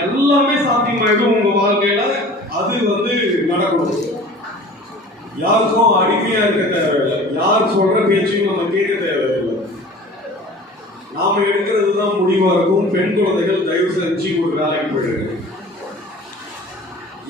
எல்லாமே சாத்தியமாயிடும் உங்க வாழ்க்கையில. அது நடக்கணும். யாருக்கும் அடிமையா இருக்க தேவையில்லை. யார் சொல்ற பேச்சையும் நம்ம கேட்க தேவையில்லை. நாம எடுக்கிறது தான் முடிவா இருக்கும். பெண் குழந்தைகள் தயவு செஞ்சு ஒரு வேலைக்கு போயிடுங்க.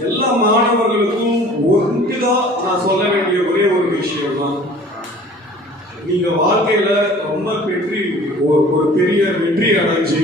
எல்லா மாணவர்களுக்கும் ஒன்றுதான் நான் சொல்ல வேண்டிய ஒரே ஒரு விஷயம் தான், நீங்க வாழ்க்கையில ரொம்ப ஒரு பெரிய வெற்றி அடைஞ்சு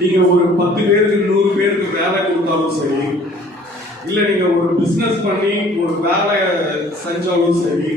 நீங்க ஒரு 10 பேருக்கு 100 பேருக்கு வேலை கொடுத்தாலும் சரி, இல்ல நீங்க ஒரு பிசினஸ் பண்ணி ஒரு வேலை செஞ்சாலும் சரி,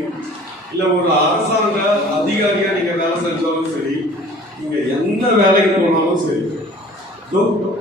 இல்ல ஒரு அரசாங்க அதிகாரியா நீங்க வேலை செஞ்சாலும் சரி, நீங்க எந்த வேலைக்கு போனாலும் சரி,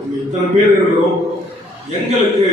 இங்க இத்தனை பேர் இருக்கிறோம். எங்களுக்கு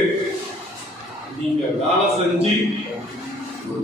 நீங்க வேலை செஞ்சு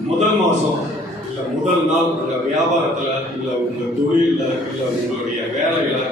முதல் மாசம் இல்ல முதல் நாள் உங்க வியாபாரத்துல இல்ல உங்க தொழில இல்ல உங்களுடைய வேலையில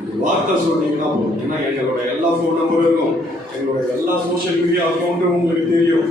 ஒரு வார்த்தை சொன்னீங்கன்னா போதும். ஏன்னா எங்களோட எல்லா ஃபோன் நம்பரும் இருக்கும், எங்களோட எல்லா சோசியல் மீடியா அக்கௌண்ட்டும் உங்களுக்கு தெரியும்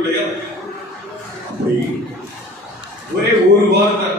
இல்லையா? அப்படி ஒரே ஒரு வார்த்தை,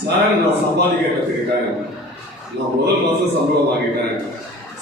சார் நான் சம்பாதிக்க கற்றுக்கிட்டேன், நான் முதல் மாதம் சம்பளம் வாங்கிட்டேன்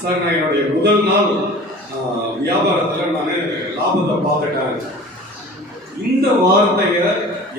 சார், நான் என்னுடைய முதல் நாள் வியாபாரத்தில் நான் லாபத்தை பார்த்துட்டேன். இந்த வார்த்தையை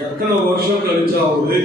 எத்தனை வருஷம் கழிச்சாவது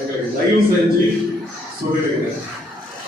எங்களுக்கு தயவு செஞ்சு சொல்லிடுங்க.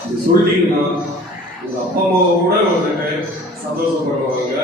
அது சொல்லிட்டீங்கன்னா உங்கள் அப்பா அம்மாவை கூட சந்தோஷப்படுறவங்க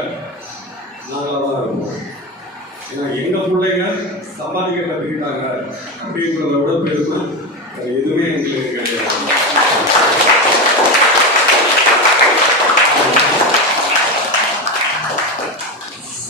நாங்களாக தான் இருப்போம். ஏன்னா எங்கள் பிள்ளைங்க சம்பாதிக்க கற்றுக்கிட்டாங்க அப்படின்றத விட பெருமை வேறு எதுவுமே எங்களுக்கு கிடையாது.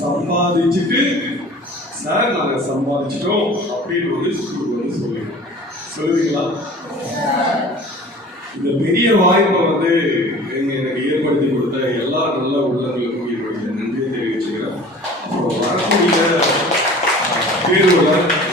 சம்பாதிச்சுட்டு சார் நாங்கள் சம்பாதிச்சிட்டோம் அப்படின்னு ஸ்கூலுக்கு சொல்லுவீங்களா? இந்த பெரிய வாய்ப்பை எனக்கு ஏற்படுத்தி கொடுத்த எல்லா நல்ல உள்ளங்களுக்கும் என்னுடைய நன்றியை தெரிவிச்சுக்கிறேன். அப்புறம் வரக்கூடிய தேர்வுல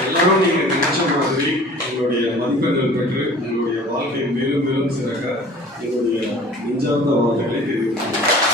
எல்லாரும் நீங்க நினைச்ச மாதிரி உங்களுடைய மதிப்பெண்கள் பெற்று உங்களுடைய வாழ்க்கை மேலும் மேலும் சிறக்க என்னுடைய நெஞ்சார்ந்த வாழ்க்கையை தெரிவிக்கிறேன்.